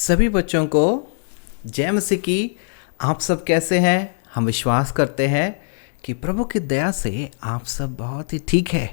सभी बच्चों को जय मसीह की। आप सब कैसे हैं? हम विश्वास करते हैं कि प्रभु की दया से आप सब बहुत ही ठीक है।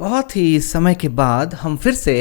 बहुत ही समय के बाद हम फिर से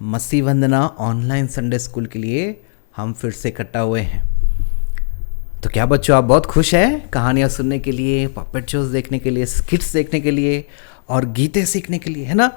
मसीह वंदना ऑनलाइन संडे स्कूल के लिए हम फिर से इकट्ठा हुए हैं। तो क्या बच्चों आप बहुत खुश हैं कहानियाँ सुनने के लिए, पपेट शोज देखने के लिए, स्किट्स देखने के लिए और गीतें सीखने के लिए, है ना?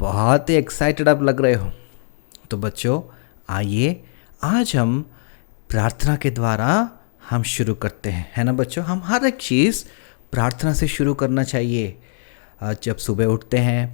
बहुत ही एक्साइटेड आप लग रहे हो। तो बच्चों आइए आज हम प्रार्थना के द्वारा हम शुरू करते हैं, है ना बच्चों? हम हर एक चीज़ प्रार्थना से शुरू करना चाहिए। जब सुबह उठते हैं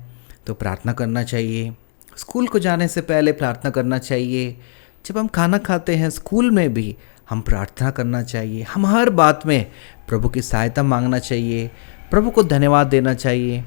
तो प्रार्थना करना चाहिए, स्कूल को जाने से पहले प्रार्थना करना चाहिए, जब हम खाना खाते हैं स्कूल में भी हम प्रार्थना करना चाहिए। हम हर बात में प्रभु की सहायता मांगना चाहिए, प्रभु को धन्यवाद देना चाहिए।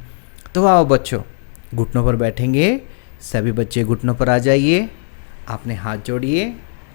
तो आओ बच्चों, घुटनों पर बैठेंगे। सभी बच्चे घुटनों पर आ जाइए, अपने हाथ जोड़िए,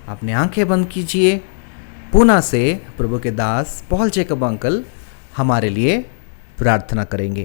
अपने आंखें बंद कीजिए। पुणे से प्रभु के दास पॉल जेकब अंकल हमारे लिए प्रार्थना करेंगे।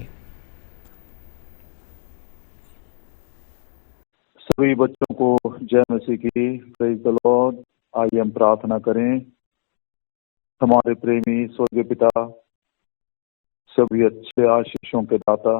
सभी बच्चों को जय मसीह की। Praise the Lord. आइए हम प्रार्थना करें। हमारे प्रेमी स्वर्गीय पिता, सभी अच्छे आशीषों के दाता,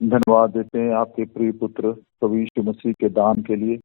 धन्यवाद देते हैं आपके प्रिय पुत्र प्रभु यीशु मसीह के दान के लिए।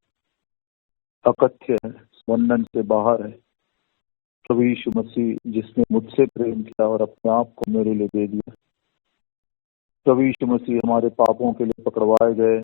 अकथ्य है, वर्णन से बाहर है प्रभु यीशु मसीह जिसने मुझसे प्रेम किया और अपने आप को मेरे लिए दे दिया। प्रभु यीशु मसीह हमारे पापों के लिए पकड़वाए गए,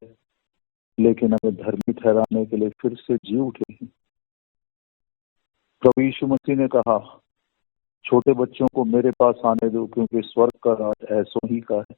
लेकिन हमें धर्मी ठहराने के लिए फिर से जी उठे हैं। प्रभु यीशु मसीह ने कहा, छोटे बच्चों को मेरे पास आने दो, क्योंकि स्वर्ग का राज ऐसों ही का है।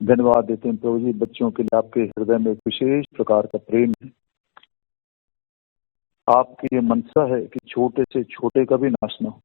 धन्यवाद देते हैं प्रभु जी, बच्चों के लिए आपके हृदय में एक विशेष प्रकार का प्रेम है। आपकी ये मनसा है कि छोटे से छोटे का भी नाश न हो।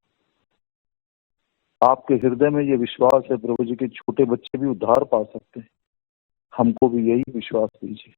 आपके हृदय में ये विश्वास है प्रभु जी कि छोटे बच्चे भी उद्धार पा सकते हैं। हमको भी यही विश्वास दीजिए,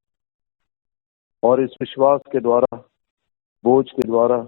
और इस विश्वास के द्वारा, बोझ के द्वारा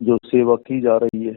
जो सेवा की जा रही है,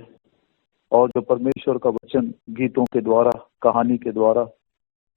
और जो परमेश्वर का वचन गीतों के द्वारा, कहानी के द्वारा,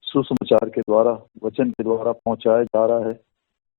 सुसमाचार के द्वारा, वचन के द्वारा पहुंचाया जा रहा है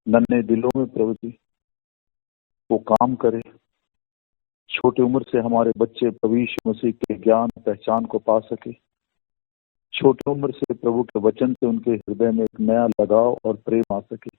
नन्हे दिलों में, प्रभु जी वो काम करे। छोटी उम्र से हमारे बच्चे प्रभु यीशु मसीह के ज्ञान पहचान को पा सके। छोटी उम्र से प्रभु के वचन से उनके हृदय में एक नया लगाव और प्रेम आ सके,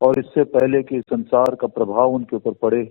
और इससे पहले कि संसार का प्रभाव उनके ऊपर पड़े,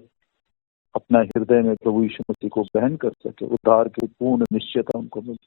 अपना हृदय में प्रभु यीशु मसीह को ग्रहण कर सके। उद्धार की पूर्ण निश्चयता उनको मिले।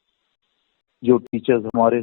जो टीचर्स हमारे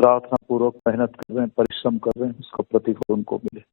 प्रार्थना पूर्वक मेहनत कर रहे हैं, परिश्रम कर रहे हैं, उसका प्रतिफल उनको मिले।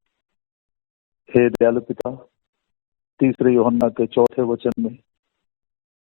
हे दयालु पिता, 3 यूहन्ना के 4 वचन में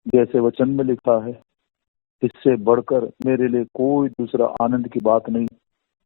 जैसे वचन में लिखा है, इससे बढ़कर मेरे लिए कोई दूसरा आनंद की बात नहीं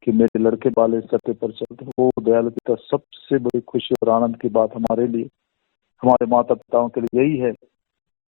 कि मेरे लड़के वाले सत्य पर चलते। वो दयालु पिता, सबसे बड़ी खुशी और आनंद की बात हमारे लिए, हमारे माता पिताओं के लिए यही है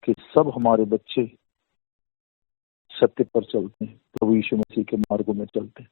कि सब हमारे बच्चे सत्य पर चलते हैं, प्रभु यीशु मसीह के मार्गों में चलते हैं।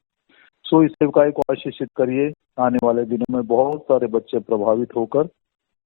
सो इस सेवकाई को आशीषित करिए। आने वाले दिनों में बहुत सारे बच्चे प्रभावित होकर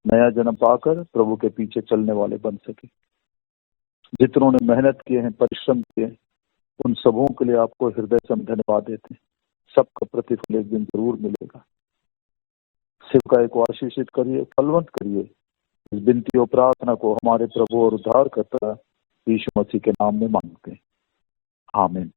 नया जन्म पाकर प्रभु के पीछे चलने वाले बन सके। जितनों ने मेहनत किए हैं, परिश्रम किए हैं, उन सबों के लिए आपको हृदय से हम धन्यवाद देते हैं। सबका प्रतिफल एक दिन जरूर मिलेगा। सेवकाई को आशीषित करिए, फलवंत करिए। इस विनती और प्रार्थना को हमारे प्रभु और उद्धारकर्ता यीशु मसीह के नाम में मांगते हैं, आमीन।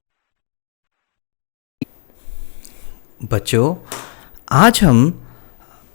बच्चों आज हम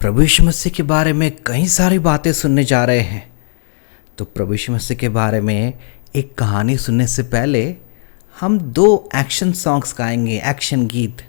प्रभु यीशु मसीह के बारे में कई सारी बातें सुनने जा रहे हैं। तो प्रभु यीशु मसीह के बारे में एक कहानी सुनने से पहले हम 2 एक्शन सॉन्ग्स गाएंगे, एक्शन गीत।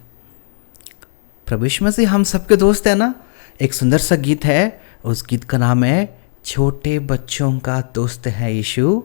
प्रभु यीशु मसीह हम सबके दोस्त है ना। एक सुंदर सा गीत है, उस गीत का नाम है छोटे बच्चों का दोस्त है यीशु,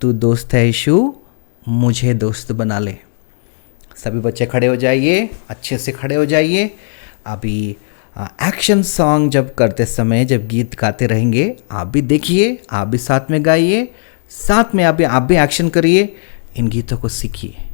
तू दोस्त है यीशु, मुझे दोस्त बना ले। सभी बच्चे खड़े हो जाइए, अच्छे से खड़े हो जाइए। अभी एक्शन सॉन्ग जब करते समय, जब गीत गाते रहेंगे, आप भी देखिए, आप भी साथ में गाइए, साथ में आप भी एक्शन करिए, इन गीतों को सीखिए।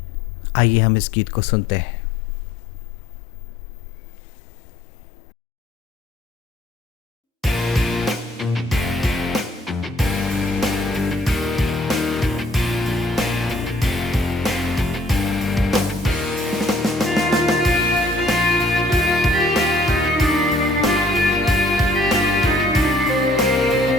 आइए हम इस गीत को सुनते हैं।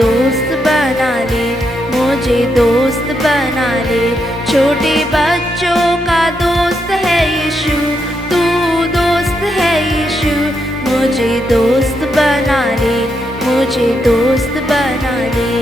दोस्त बना ले, मुझे दोस्त बना ले। छोटे बच्चों का दोस्त है यीशु, तू दोस्त है यीशु। मुझे दोस्त बना ले, मुझे दोस्त बना ले।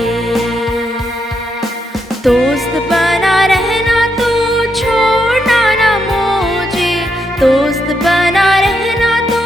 दोस्त बना रहना तू, छोड़ना ना मुझे। दोस्त बना रहना तू,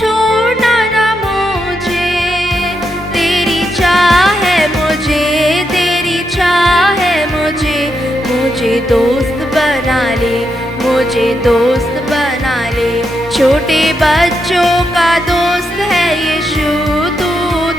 छोड़ना ना मुझे। तेरी चाह है मुझे, तेरी चाह है मुझे। मुझे दोस्त बना ले, मुझे दोस्त बना ले। छोटे बच्चों का दोस्त है यीशु, तू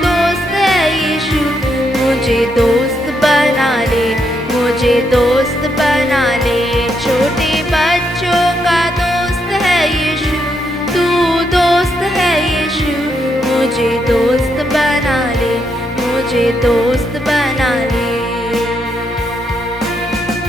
दोस्त है यीशु। मुझे दोस्त बना ले, मुझे दोस्त बना ले। छोटे बच्चों का दोस्त है यीशु, तू दोस्त है यीशु। मुझे दोस्त बना ले, मुझे दोस्त बना ले।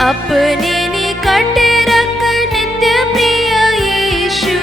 अपने निकट रख नित्य प्रिय यीशु,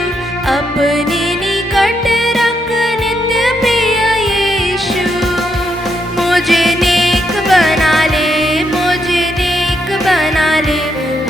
अपने निकट रख नित्य प्रिय यीशु। मुझे नेक बना ले, मुझे नेक बना ले।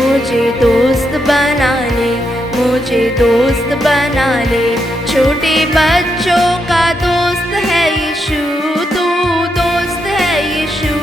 मुझे दोस्त बना ले, मुझे दोस्त बना ले। छोटे बच्चों का दोस्त है यीशु, तू दोस्त है यीशु।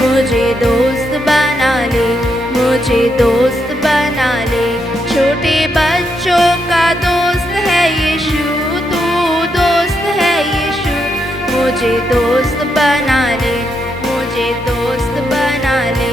मुझे दोस्त बना ले, मुझे दोस्त बना ले। छोटे बच्चों का दोस्त है यीशु, तू दोस्त है यीशु। मुझे दोस्त बना ले, मुझे दोस्त बना ले।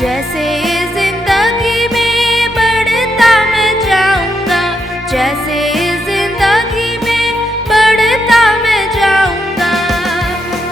जैसे इस जिंदगी में बढ़ता मैं जाऊंगा, जैसे इस जिंदगी में बढ़ता मैं जाऊंगा।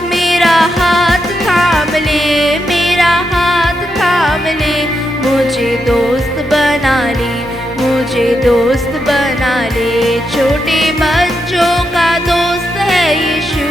मेरा हाथ थाम ले, मेरा हाथ थाम ले। मुझे दोस्त बना ले, मुझे दोस्त बना ले। छोटे बच्चों का दोस्त है यीशु,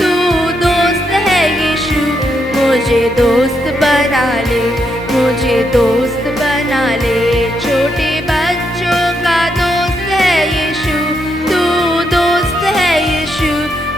तू दोस्त है यीशु। मुझे दोस्त बना ले, मुझे दोस्त बना ले। छोटे बच्चों का दोस्त है यीशु, तू दोस्त है यीशु।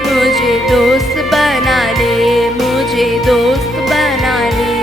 मुझे दोस्त बना ले, मुझे दोस्त बना ले।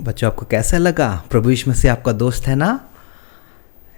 बच्चों, आपको कैसा लगा? प्रभु यीशु मसीह आपका दोस्त है ना?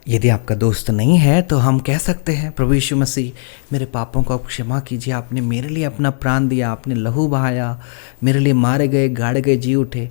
यदि आपका दोस्त नहीं है तो हम कह सकते हैं, प्रभु यीशु मसीह, मेरे पापों को आप क्षमा कीजिए। आपने मेरे लिए अपना प्राण दिया, आपने लहू बहाया, मेरे लिए मारे गए, गाड़े गए, जी उठे।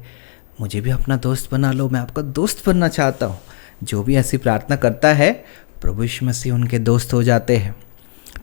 मुझे भी अपना दोस्त बना लो, मैं आपका दोस्त बनना चाहता हूँ। जो भी ऐसी प्रार्थना करता है, प्रभु यीशु मसीह उनके दोस्त हो जाते हैं।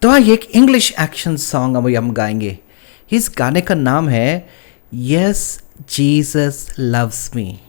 तो हाँ, ये एक इंग्लिश एक्शन सॉन्ग अभी हम गाएंगे। इस गाने का नाम है यस जीसस लव्स मी।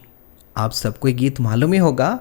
आप सबको ये गीत मालूम ही होगा,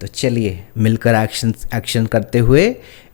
तो चलिए मिलकर एक्शन करते हुए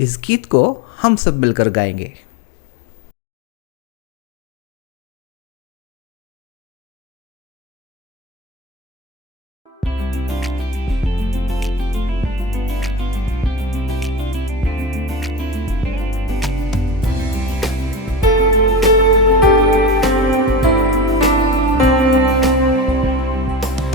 इस गीत को हम सब मिलकर गाएंगे।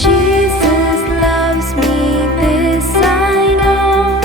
Jesus loves me, this I know,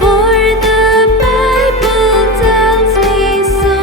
for the Bible tells me so.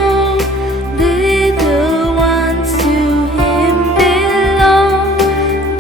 Little ones to Him belong,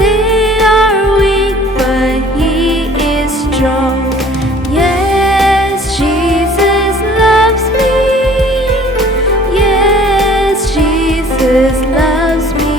they are weak but He is strong. Yes, Jesus loves me. Yes, Jesus loves me.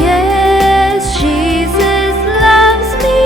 Yes, Jesus loves me,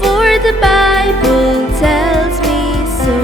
for the Bible tells me so.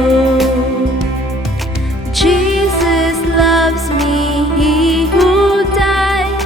Jesus loves me, He who died,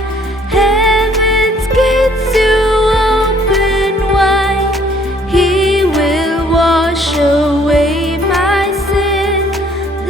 heaven's gates to open wide. He will wash away my sin,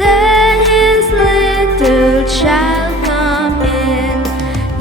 let His little child come in.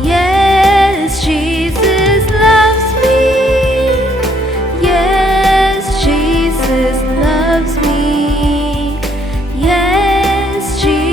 Yes, Jesus loves me. Yes, Jesus loves me. Yes, Jesus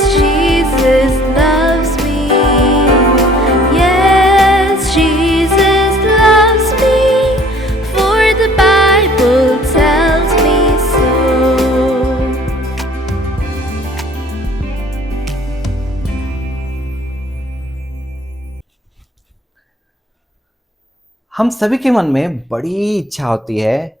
हम सभी के मन में बड़ी इच्छा होती है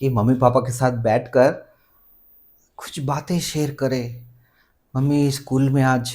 कि मम्मी पापा के साथ बैठकर कुछ बातें शेयर करें। मम्मी, स्कूल में आज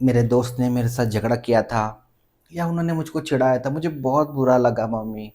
मेरे दोस्त ने मेरे साथ झगड़ा किया था, या उन्होंने मुझको चिढ़ाया था, मुझे बहुत बुरा लगा मम्मी।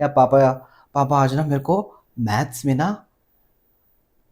या पापा, पापा आज ना मेरे को मैथ्स में ना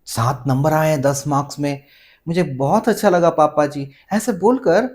7 नंबर आए हैं 10 मार्क्स में, मुझे बहुत अच्छा लगा पापा जी। ऐसे बोलकर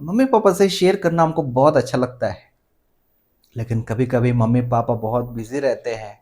मम्मी पापा से शेयर करना हमको बहुत अच्छा लगता है। लेकिन कभी कभी मम्मी पापा बहुत बिजी रहते हैं,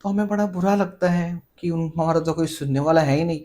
तो हमें बड़ा बुरा लगता है कि उन हमारा तो कोई सुनने वाला है ही नहीं।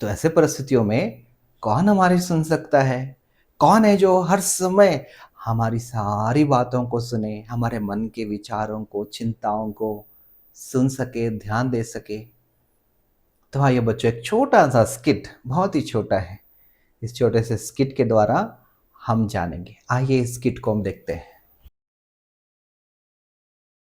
तो ऐसे परिस्थितियों में कौन हमारी सुन सकता है? कौन है जो हर समय हमारी सारी बातों को सुने, हमारे मन के विचारों को, चिंताओं को सुन सके, ध्यान दे सके? तो आइए बच्चों, एक छोटा सा स्किट, बहुत ही छोटा है, इस छोटे से स्किट के द्वारा हम जानेंगे। आइए इस स्किट को हम देखते हैं।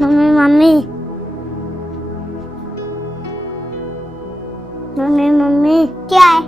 मम्मी मम्मी मम्मी मम्मी क्या है?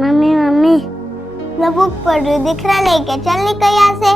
मम्मी मम्मी मैं बुक पढ़ रही हूँ, दिख रहा नहीं क्या? चल निकल यहाँ से।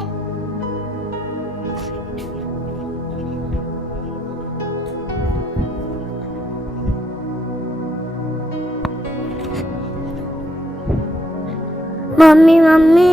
मम्मी मम्मी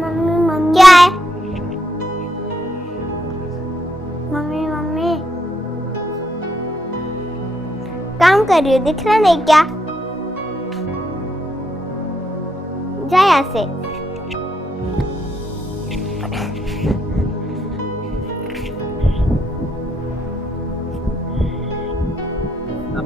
मम्मी मम्मी क्या है? मम्मी मम्मी काम कर रही हो, दिख रहा नहीं क्या? जा यहाँ से।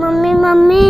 Mummy mummy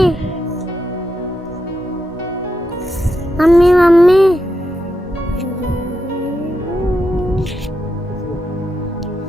mummy mummy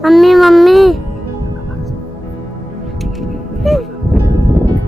mummy mummy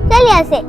चल यहाँ से।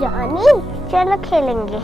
जानी चलो खेलेंगे।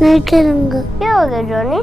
नहीं खेलूंगा। क्या हो गया जॉनी?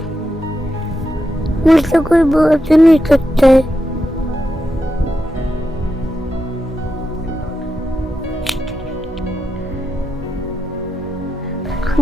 मुझसे कोई बोल तो नहीं सकता है।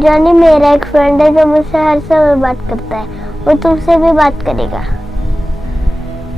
जॉनी मेरा एक फ्रेंड है जो मुझसे हर समय बात करता है, वो तुमसे भी बात करेगा।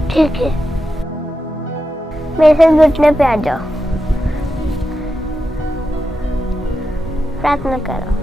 ठीक है, मेरे साथ घुटने पे आ जाओ, प्रार्थना करो।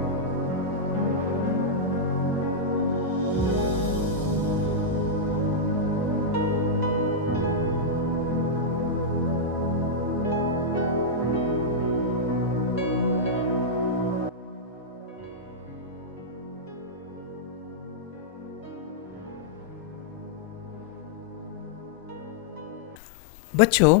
बच्चों,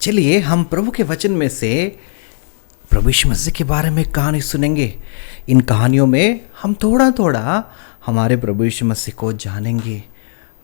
चलिए हम प्रभु के वचन में से प्रभु यीशु मसीह के बारे में कहानी सुनेंगे। इन कहानियों में हम थोड़ा थोड़ा हमारे प्रभु यीशु मसीह को जानेंगे।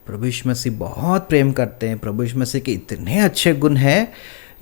प्रभु यीशु मसीह बहुत प्रेम करते हैं। प्रभु यीशु मसीह के इतने अच्छे गुण हैं,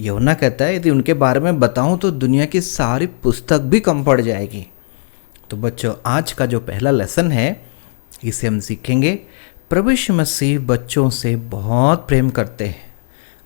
यूहन्ना कहता है यदि उनके बारे में बताऊं तो दुनिया की सारी पुस्तक भी कम पड़ जाएगी। तो बच्चों, आज का जो पहला लेसन है इसे हम सीखेंगे प्रभु यीशु मसीह बच्चों से बहुत प्रेम करते हैं।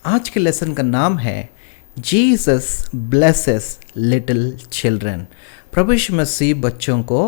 आज के लेसन का नाम है जीसस ब्लेसेस लिटिल चिल्ड्रन। प्रभु यीशु मसीह बच्चों को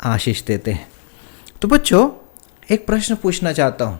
आशीष देते हैं। तो बच्चों, एक प्रश्न पूछना चाहता हूँ।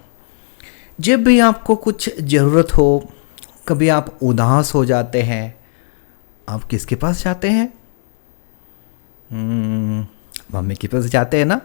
जब भी आपको कुछ ज़रूरत हो, कभी आप उदास हो जाते हैं, आप किसके पास जाते हैं? मम्मी के पास जाते हैं ना।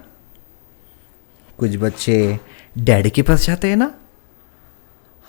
कुछ बच्चे डैडी के पास जाते हैं ना।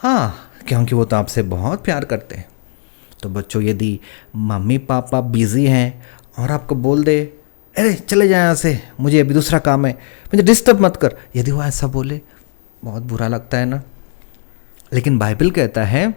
हाँ, क्योंकि वो तो आपसे बहुत प्यार करते हैं। तो बच्चों, यदि मम्मी पापा बिज़ी हैं और आपको बोल दे, अरे चले जाए यहाँ से, मुझे अभी दूसरा काम है, मुझे डिस्टर्ब मत कर, यदि वो ऐसा बोले, बहुत बुरा लगता है ना। लेकिन बाइबल कहता है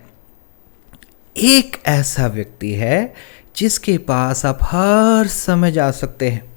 एक ऐसा व्यक्ति है जिसके पास आप हर समय जा सकते हैं।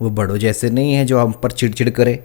वो बड़ों जैसे नहीं है जो हम पर चिड़चिड़ करे,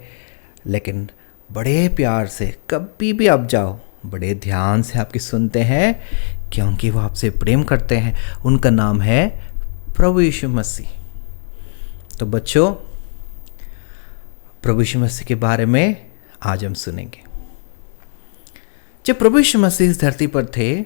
लेकिन बड़े प्यार से कभी भी आप जाओ, बड़े ध्यान से आपकी सुनते हैं, क्योंकि वो आपसे प्रेम करते हैं। उनका नाम है प्रभु यीशु मसीह। तो बच्चों, प्रभु यीशु मसीह के बारे में आज हम सुनेंगे। जब प्रभु यीशु मसीह इस धरती पर थे,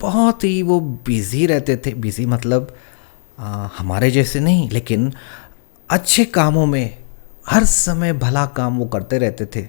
बहुत ही वो बिजी रहते थे। बिजी मतलब हमारे जैसे नहीं, लेकिन अच्छे कामों में हर समय भला काम वो करते रहते थे।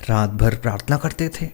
रात भर प्रार्थना करते थे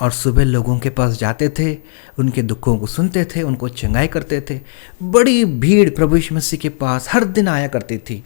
और सुबह लोगों के पास जाते थे, उनके दुखों को सुनते थे, उनको चंगाई करते थे। बड़ी भीड़ प्रभु यीशु मसीह के पास हर दिन आया करती थी।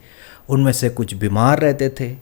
उनमें से कुछ बीमार रहते थे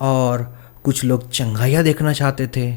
और कुछ लोग चंगाइयाँ देखना चाहते थे,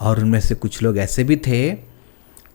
और उनमें से कुछ लोग ऐसे भी थे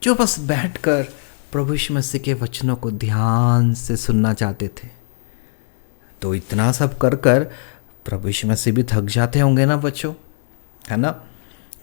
जो बस बैठकर प्रभु यीशु मसीह के वचनों को ध्यान से सुनना चाहते थे। तो इतना सब कर कर प्रभु यीशु मसीह भी थक जाते होंगे ना बच्चों, है ना,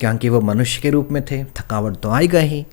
क्योंकि वो मनुष्य के रूप में थे, थकावट तो आएगा ही।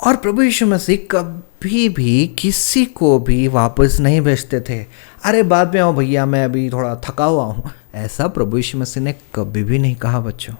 और प्रभु यीशु मसीह कभी भी किसी को भी वापस नहीं भेजते थे। अरे बाद में आओ भैया, मैं अभी थोड़ा थका हुआ हूँ, ऐसा प्रभु यीशु मसीह ने कभी भी नहीं कहा बच्चों।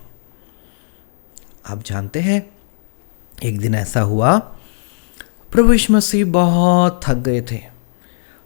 आप जानते हैं, एक दिन ऐसा हुआ, प्रभु यीशु मसीह बहुत थक गए थे।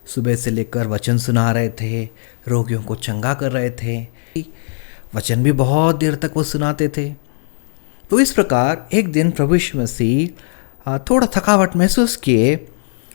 सुबह से लेकर वचन सुना रहे थे, रोगियों को चंगा कर रहे थे, वचन भी बहुत देर तक वो सुनाते थे। तो इस प्रकार एक दिन प्रभु यीशु मसीह थोड़ा थकावट महसूस किए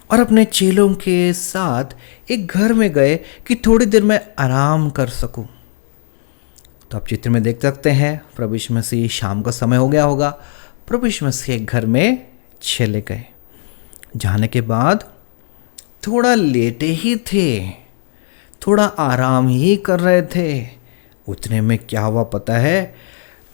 और अपने चेलों के साथ एक घर में गए कि थोड़ी देर मैं आराम कर सकूं। तो आप चित्र में देख सकते हैं, प्रभु यीशु मसीह, शाम का समय हो गया होगा, प्रभु यीशु मसीह एक घर में चले गए। जाने के बाद थोड़ा लेटे ही थे, थोड़ा आराम ही कर रहे थे। उतने में क्या हुआ पता है?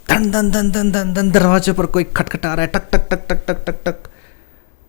धन धन धन धन धन धन दरवाजे पर कोई खटखटा रहा है, टक टक टक टक टक टक टक,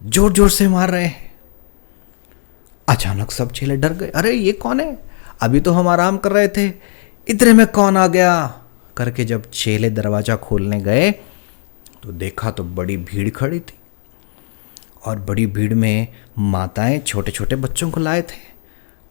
जोर जोर से मार रहे हैं। अचानक सब चेले डर गए। अरे ये कौन है? अभी तो हम आराम कर रहे थे, इतने में कौन आ गया करके जब चेले दरवाजा खोलने गए तो देखा तो बड़ी भीड़ खड़ी थी, और बड़ी भीड़ में माताएं छोटे छोटे बच्चों को लाए थे,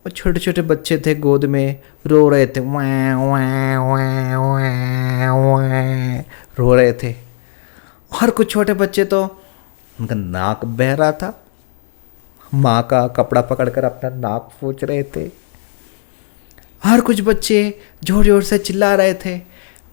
और छोटे छोटे बच्चे थे गोद में, रो रहे थे, वैं वैं वैं वैं वैं रो रहे थे। और कुछ छोटे बच्चे तो उनका नाक बह रहा था, माँ का कपड़ा पकड़कर अपना नाक पोंछ रहे थे। और कुछ बच्चे जोर जोर से चिल्ला रहे थे,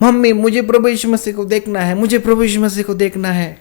मम्मी मुझे प्रभु यीशु मसीह को देखना है, मुझे प्रभु यीशु मसीह को देखना है।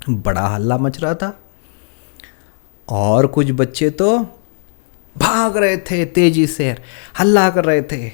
बड़ा हल्ला मच रहा था। और कुछ बच्चे तो भाग रहे थे तेजी से, हल्ला कर रहे थे,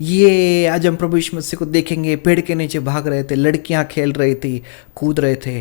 ये आज हम प्रभु यीशु मसीह को देखेंगे। पेड़ के नीचे भाग रहे थे, लड़कियां खेल रही थी, कूद रहे थे।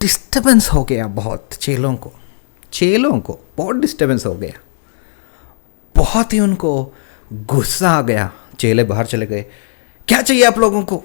डिस्टर्बेंस हो गया बहुत चेलों को बहुत डिस्टर्बेंस हो गया। बहुत ही उनको गुस्सा आ गया। चेले बाहर चले गए। क्या चाहिए आप लोगों को?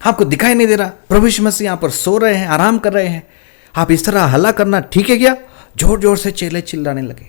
आपको दिखाई नहीं दे रहा? प्रभु यीशु मसीह यहाँ पर सो रहे हैं, आराम कर रहे हैं, आप इस तरह हल्ला करना ठीक है क्या? जोर जोर से चेले चिल्लाने लगे।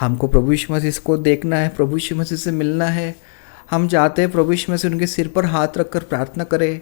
हमको प्रभु यीशु मसीह को देखना है, प्रभु यीशु मसीह से मिलना है, हम चाहते हैं प्रभु यीशु मसीह उनके सिर पर हाथ रखकर प्रार्थना करें,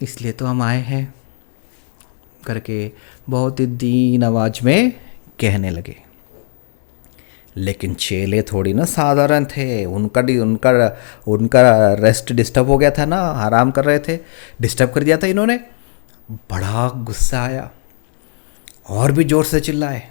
इसलिए तो हम आए हैं करके बहुत ही दीन आवाज में कहने लगे। लेकिन चेले थोड़ी ना साधारण थे, उनका रेस्ट डिस्टर्ब हो गया था ना, आराम कर रहे थे, डिस्टर्ब कर दिया था इन्होंने। बड़ा गुस्सा आया और भी जोर से चिल्लाए,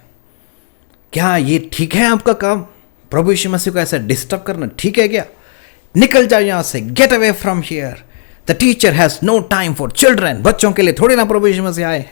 क्या ये ठीक है आपका काम? प्रभु यीशु मसीह को ऐसा डिस्टर्ब करना ठीक है क्या? निकल जाओ यहाँ से, get away from here, the teacher has no time for children. बच्चों के लिए थोड़ी ना प्रभु यीशु मसीह आए।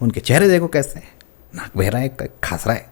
उनके चेहरे देखो कैसे हैं, नाक बह रहा है, एक खास रहा है,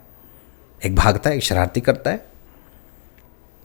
एक भागता है, एक शरारती करता है।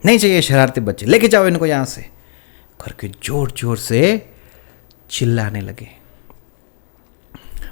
नहीं चाहिए शरारती बच्चे, लेके जाओ इनको यहाँ से करके जोर जोर से चिल्लाने लगे।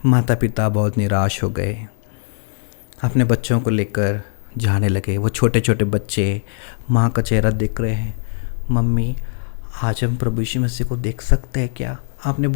माता पिता बहुत निराश हो गए, अपने बच्चों को लेकर जाने लगे। वो छोटे छोटे बच्चे माँ का चेहरा देख रहे हैं। मम्मी, आज हम प्रभु यीशु मसीह को देख सकते हैं क्या? आपने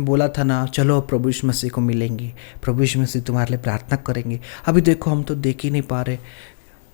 बोला था ना, चलो प्रभु यीशु मसीह को मिलेंगे, प्रभु यीशु मसीह तुम्हारे लिए प्रार्थना करेंगे। अभी देखो हम तो देख ही नहीं पा रहे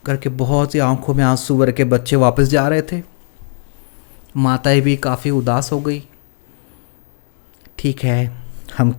करके बहुत ही आंखों में आंसू भर के बच्चे वापस जा रहे थे। माताएं भी काफ़ी उदास हो गई। ठीक है, हम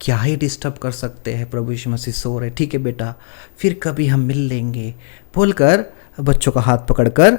क्या ही डिस्टर्ब कर सकते हैं, प्रभु यीशु मसीह सो रहे। ठीक है बेटा, फिर कभी हम मिल लेंगे बोलकर बच्चों का हाथ पकड़कर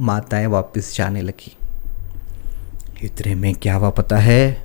माताएं वापस जाने लगी। इतने में क्या हुआ पता है?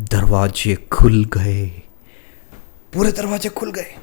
दरवाजे खुल गए, पूरे दरवाजे खुल गए।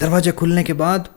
दरवाजे खुलने के बाद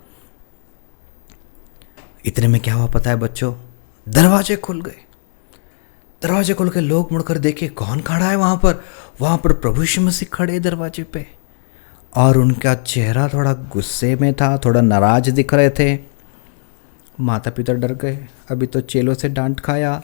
इतने में क्या हुआ पता है बच्चों? दरवाजे खुल गए। दरवाजे खोल के लोग मुड़कर देखे, कौन खड़ा है वहाँ पर प्रभु यीशु मसीह खड़े दरवाजे पे, और उनका चेहरा थोड़ा गुस्से में था, थोड़ा नाराज दिख रहे थे। माता पिता डर गए, अभी तो चेलों से डांट खाया,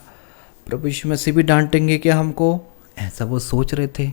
प्रभु यीशु मसीह भी डांटेंगे क्या हमको, ऐसा वो सोच रहे थे।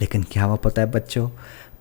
लेकिन क्या हुआ पता है बच्चों?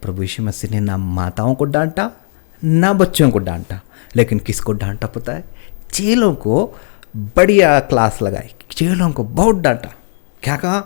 प्रभु यीशु मसीह ने ना माताओं को डांटा ना बच्चों को डांटा, लेकिन किसको डांटा पता है? चेलों को बढ़िया क्लास लगाई, चेलों को बहुत डांटा। क्या कहा?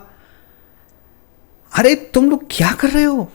अरे तुम लोग क्या कर रहे हो?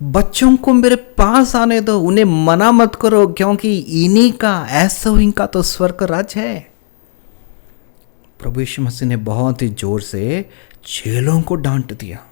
बच्चों को मेरे पास आने दो, उन्हें मना मत करो, क्योंकि इन्हीं का, ऐसा इनका तो स्वर्ग का राज है। प्रभु यीशु मसीह ने बहुत ही जोर से चेलों को डांट दिया।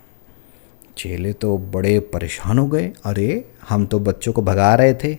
चेले तो बड़े परेशान हो गए। अरे हम तो बच्चों को भगा रहे थे,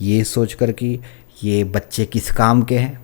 ये सोचकर कि ये बच्चे किस काम के हैं,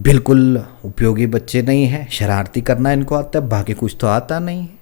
बिल्कुल उपयोगी बच्चे नहीं हैं, शरारती करना इनको आता है, बाकी कुछ तो आता नहीं है।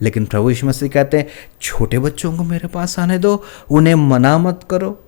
लेकिन प्रभु यीशु मसीह कहते हैं, छोटे बच्चों को मेरे पास आने दो, उन्हें मना मत करो,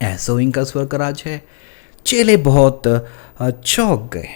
ऐसा इनका स्वर्ग राज है। चेले बहुत चौंक गए,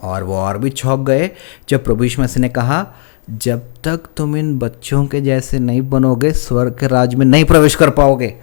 और वो और भी चौंक गए जब प्रभु यीशु मसीह ने कहा, जब तक तुम इन बच्चों के जैसे नहीं बनोगे, स्वर्ग के राज में नहीं प्रवेश कर पाओगे।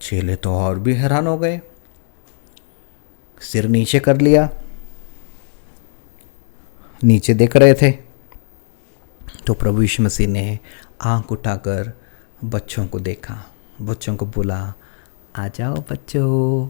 चेले तो और भी हैरान हो गए, सिर नीचे कर लिया, नीचे देख रहे थे। तो प्रभु यीशु मसीह ने आंख उठाकर बच्चों को देखा, बच्चों को बोला, आ जाओ बच्चों,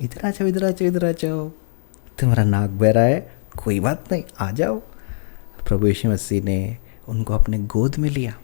इधर आ जाओ, इधर आ जाओ, इधर आ जाओ, तुम्हारा नाक बह रहा है, कोई बात नहीं, आ जाओ। प्रभु यीशु मसीह ने उनको अपने गोद में लिया।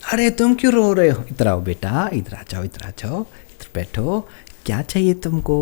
अरे तुम क्यों रो रहे हो? इधर आओ बेटा, इधर आ जाओ, इधर आ जाओ, इधर बैठो, क्या चाहिए तुमको?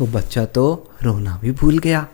वो बच्चा तो रोना भी भूल गया।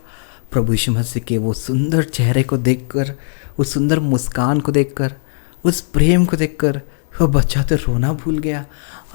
प्रभु यीशु मसीह के वो सुंदर चेहरे को देखकर, उस सुंदर मुस्कान को देखकर, उस प्रेम को देखकर वो बच्चा तो रोना भूल गया,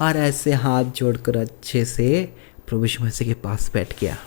और ऐसे हाथ जोड़कर अच्छे से प्रभु यीशु मसीह के पास बैठ गया।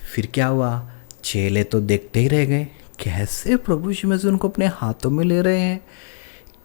फिर क्या हुआ? चेले तो देखते ही रह गए, कैसे प्रभु यीशु मसीह उनको अपने हाथों में ले रहे हैं,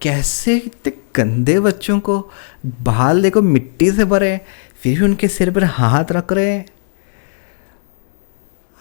कैसे इतने गंदे बच्चों को, बाल देखो मिट्टी से भरे, फिर भी उनके सिर पर हाथ रख रहे हैं।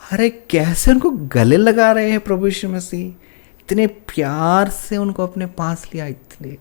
अरे कैसे उनको गले लगा रहे हैं प्रभु यीशु मसीह, इतने प्यार से उनको अपने पास लिया। इतने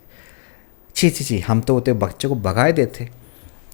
छी, हम तो होते बच्चों को भगाए देते,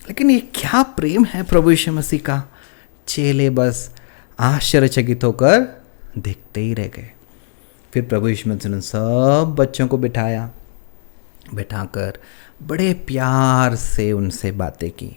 लेकिन ये क्या प्रेम है प्रभु यीशु मसीह का। चेले बस आश्चर्यचकित होकर देखते ही रह गए। फिर प्रभु यीशु मसीह ने सब बच्चों को बैठाकर बड़े प्यार से उनसे बातें की,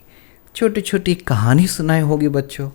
छोटी छोटी कहानी सुनाई होगी बच्चों,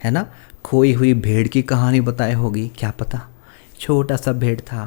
है ना, खोई हुई भेड़ की कहानी बताई होगी। क्या पता, छोटा सा भेड़ था,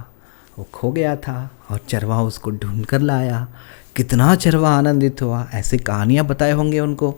वो खो गया था और चरवाहा उसको ढूंढ कर लाया, कितना चरवाहा आनंदित हुआ, ऐसी कहानियाँ बताए होंगे उनको,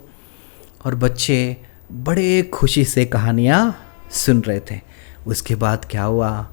और बच्चे बड़े खुशी से कहानियाँ सुन रहे थे। उसके बाद क्या हुआ?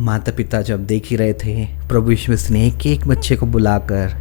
माता पिता जब देख ही रहे थे, प्रभु यीशु मसीह ने एक एक बच्चे को बुलाकर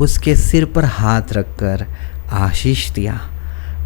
उसके सिर पर हाथ रखकर आशीष दिया।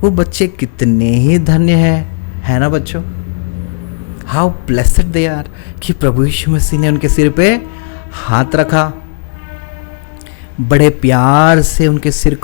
वो बच्चे कितने ही धन्य है ना बच्चों? हाउ ब्लेस्ड दे आर कि प्रभु यीशु मसीह ने उनके सिर पे हाथ रखा, बड़े प्यार से उनके सिर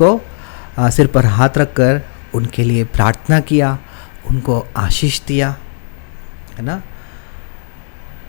पर हाथ रखकर उनके लिए प्रार्थना किया, उनको आशीष दिया, है ना।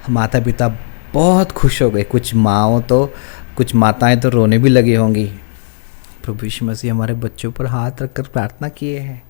माता पिता बहुत खुश हो गए। कुछ माताएं तो रोने भी लगी होंगी। प्रभु यीशु मसीह हमारे बच्चों पर हाथ रखकर प्रार्थना किए हैं।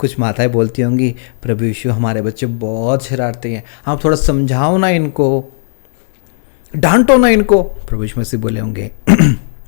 कुछ माताएं बोलती होंगी, प्रभु यीशु हमारे बच्चे बहुत शरारती हैं, आप थोड़ा समझाओ ना इनको, डांटो ना इनको। प्रभु यीशु मसीह बोले होंगे,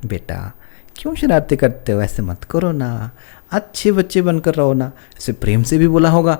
बेटा क्यों शरारती करते हो, ऐसे मत करो ना, अच्छे बच्चे बनकर रहो ना। ऐसे प्रेम से भी बोला होगा।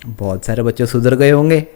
बहुत सारे बच्चे सुधर गए होंगे।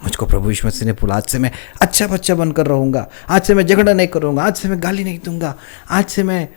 मुझको प्रभु यीशु मसीह ने बोला, आज से मैं अच्छा बच्चा बनकर रहूँगा, आज से मैं झगड़ा नहीं करूँगा, आज से मैं गाली नहीं दूंगा, आज से मैं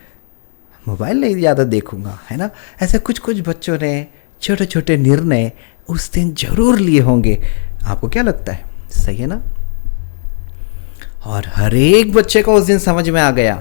मोबाइल नहीं ज़्यादा देखूँगा, है ना। ऐसे कुछ बच्चों ने छोटे छोटे निर्णय उस दिन जरूर लिए होंगे। आपको क्या लगता है, सही है ना। और हर एक बच्चे को उस दिन समझ में आ गया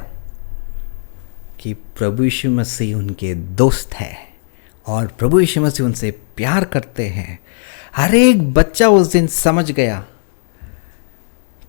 कि प्रभु यीशु मसीह उनके दोस्त है और प्रभु यीशु मसीह उनसे प्यार करते हैं। हर एक बच्चा उस दिन समझ गया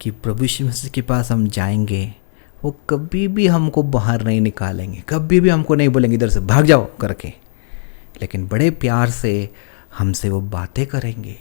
कि प्रभु यीशु मसीह के पास हम जाएंगे, वो कभी भी हमको बाहर नहीं निकालेंगे, कभी भी हमको नहीं बोलेंगे इधर से भाग जाओ करके, लेकिन बड़े प्यार से हमसे वो बातें करेंगे।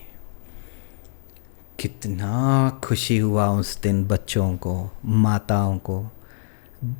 कितना खुशी हुआ उस दिन बच्चों को, माताओं को।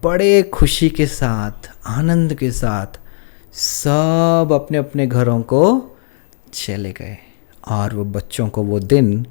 बड़े खुशी के साथ, आनंद के साथ सब अपने अपने घरों को चले गए। और वो बच्चों को वो दिन,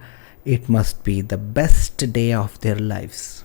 it must be the best day of their lifes,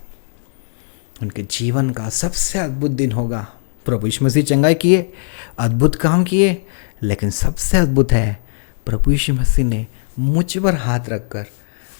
उनके जीवन का सबसे अद्भुत दिन होगा। प्रभु यीशु मसीह चंगाई किए, अद्भुत काम किए, लेकिन सबसे अद्भुत है प्रभु यीशु मसीह ने मुझ पर हाथ रखकर,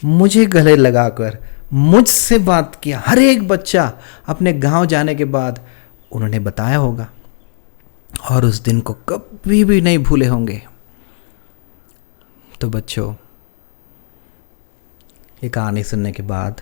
मुझे गले लगाकर मुझसे बात किया। हर एक बच्चा अपने गांव जाने के बाद उन्होंने बताया होगा और उस दिन को कभी भी नहीं भूले होंगे। तो बच्चों, ये कहानी सुनने के बाद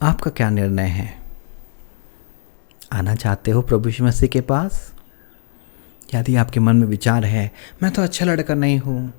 आपका क्या निर्णय है? आना चाहते हो प्रभु यीशु मसीह के पास? यदि आपके मन में विचार है, मैं तो अच्छा लड़का नहीं हूँ,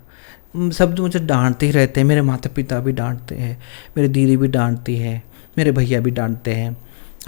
सब तो मुझे डांटते ही रहते हैं, मेरे माता पिता भी डांटते हैं, मेरी दीदी भी डांटती है, मेरे भैया भी डांटते हैं,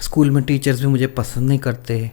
स्कूल में टीचर्स भी मुझे पसंद नहीं करते,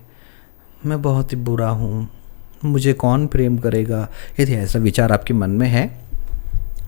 मैं बहुत ही बुरा हूँ, मुझे कौन प्रेम करेगा। यदि ऐसा विचार आपके मन में है,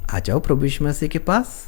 आ जाओ प्रभु यीशु मसीह के पास।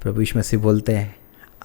प्रभु यीशु मसीह बोलते हैं,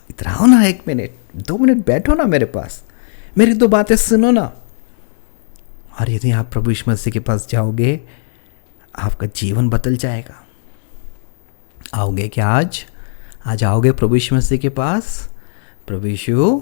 इधर आओ ना, 1 मिनट 2 मिनट बैठो ना मेरे पास, मेरी 2 बातें सुनो ना। और यदि आप प्रभु यीशु मसीह के पास जाओगे, आपका जीवन बदल जाएगा। आओगे क्या आज आओगे प्रभु यीशु मसीह के पास? प्रभु यीशु,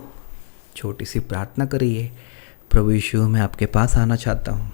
छोटी सी प्रार्थना करिए, प्रभु यीशु मैं आपके पास आना चाहता हूँ,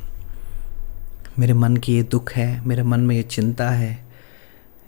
मेरे मन की ये दुख है, मेरे मन में ये चिंता है,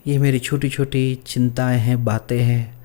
ये मेरी छोटी छोटी चिंताएं हैं, बातें हैं।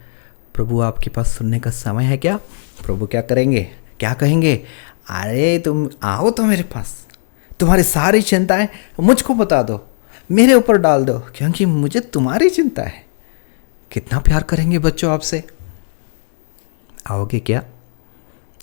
प्रभु आपके पास सुनने का समय है क्या? प्रभु क्या करेंगे, क्या कहेंगे? अरे तुम आओ तो मेरे पास, तुम्हारी सारी चिंताएं मुझको बता दो, मेरे ऊपर डाल दो, क्योंकि मुझे तुम्हारी चिंता है। कितना प्यार करेंगे बच्चों आपसे। आओगे क्या?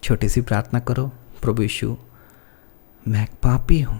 छोटी सी प्रार्थना करो, प्रभु यीशु मैं एक पापी हूँ,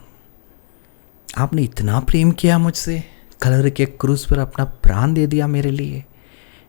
आपने इतना प्रेम किया मुझसे, कलवरी के क्रूस पर अपना प्राण दे दिया मेरे लिए,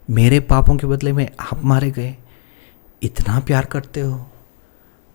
मेरे पापों के बदले में आप मारे गए। इतना प्यार करते हो,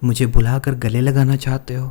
मुझे बुलाकर गले लगाना चाहते हो।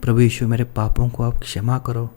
प्रभु यीशु मेरे पापों को आप क्षमा करो।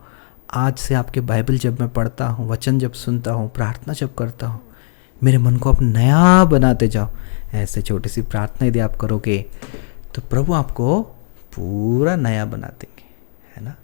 आज से आपके बाइबल जब मैं पढ़ता हूँ, वचन जब सुनता हूँ, प्रार्थना जब करता हूँ, मेरे मन को आप नया बनाते जाओ। ऐसे छोटी सी प्रार्थना यदि आप करोगे तो प्रभु आपको पूरा नया बना देंगे, है ना।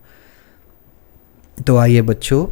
तो आइए बच्चों,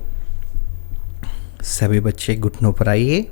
सभी बच्चे घुटनों पर आइए,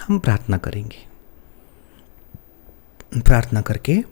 हम प्रार्थना करेंगे। प्रार्थना करके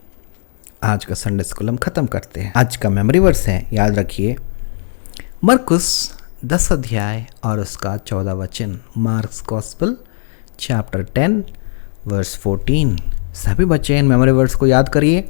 आज का संडे स्कूल हम ख़त्म करते हैं। आज का मेमोरी वर्स है, याद रखिए, मरकुस 10 अध्याय और उसका 14 वचन, मार्क्स गॉस्पेल चैप्टर 10 वर्स 14। सभी बच्चे इन मेमोरी वर्स को याद करिए।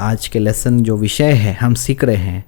आज के लेसन जो विषय है हम सीख रहे हैं,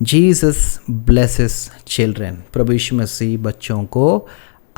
जीसस ब्लेसेस चिल्ड्रन, प्रभु यीशु मसीह बच्चों को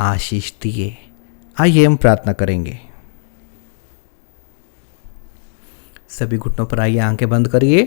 आशीष दिए। आइए हम प्रार्थना करेंगे। सभी घुटनों पर आइए, आंखें बंद करिए।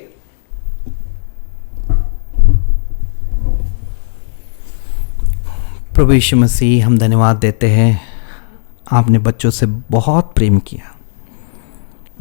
प्रभु यीशु मसीह, हम धन्यवाद देते हैं, आपने बच्चों से बहुत प्रेम किया।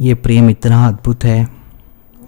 ये प्रेम इतना अद्भुत है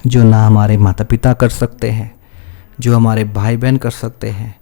जो ना हमारे माता पिता कर सकते हैं, जो हमारे भाई बहन कर सकते हैं,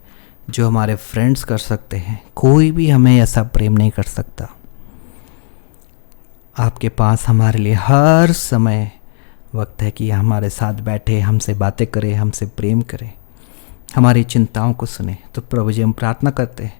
जो हमारे फ्रेंड्स कर सकते हैं। कोई भी हमें ऐसा प्रेम नहीं कर सकता। आपके पास हमारे लिए हर समय वक्त है कि हमारे साथ बैठे, हमसे बातें करें, हमसे प्रेम करें, हमारी चिंताओं को सुने। तो प्रभु जी, हम प्रार्थना करते हैं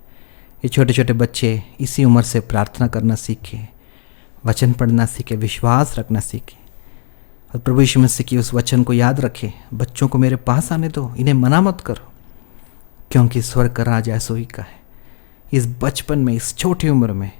ये छोटे छोटे बच्चे इसी उम्र से प्रार्थना करना सीखें, वचन पढ़ना सीखें, विश्वास रखना सीखें, और प्रभु यीशु मसीह की उस वचन को याद रखें। बच्चों को मेरे पास आने दो, इन्हें मना मत करो, क्योंकि स्वर्ग का राज ऐसो ही का है। इस बचपन में, इस छोटी उम्र में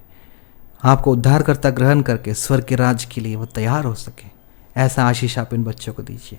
आपको उद्धारकर्ता ग्रहण करके स्वर्ग के राज के लिए वो तैयार हो सके, ऐसा आशीष आप इन बच्चों को दीजिए।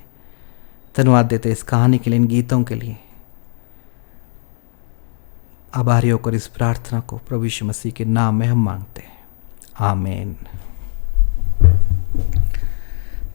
धन्यवाद देते इस कहानी के लिए, इन गीतों के लिए। आभारी होकर इस प्रार्थना को प्रभु यीशु मसीह के नाम में हम मांगते हैं, आमीन।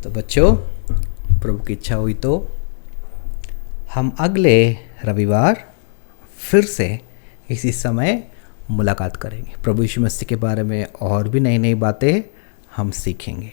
तो बच्चों, प्रभु की इच्छा हुई तो हम अगले रविवार फिर से इसी समय मुलाकात करेंगे। प्रभु यीशु मसीह के बारे में और भी नई नई बातें हम सीखेंगे।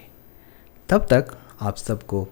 तब तक आप सबको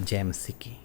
जय मसीह की।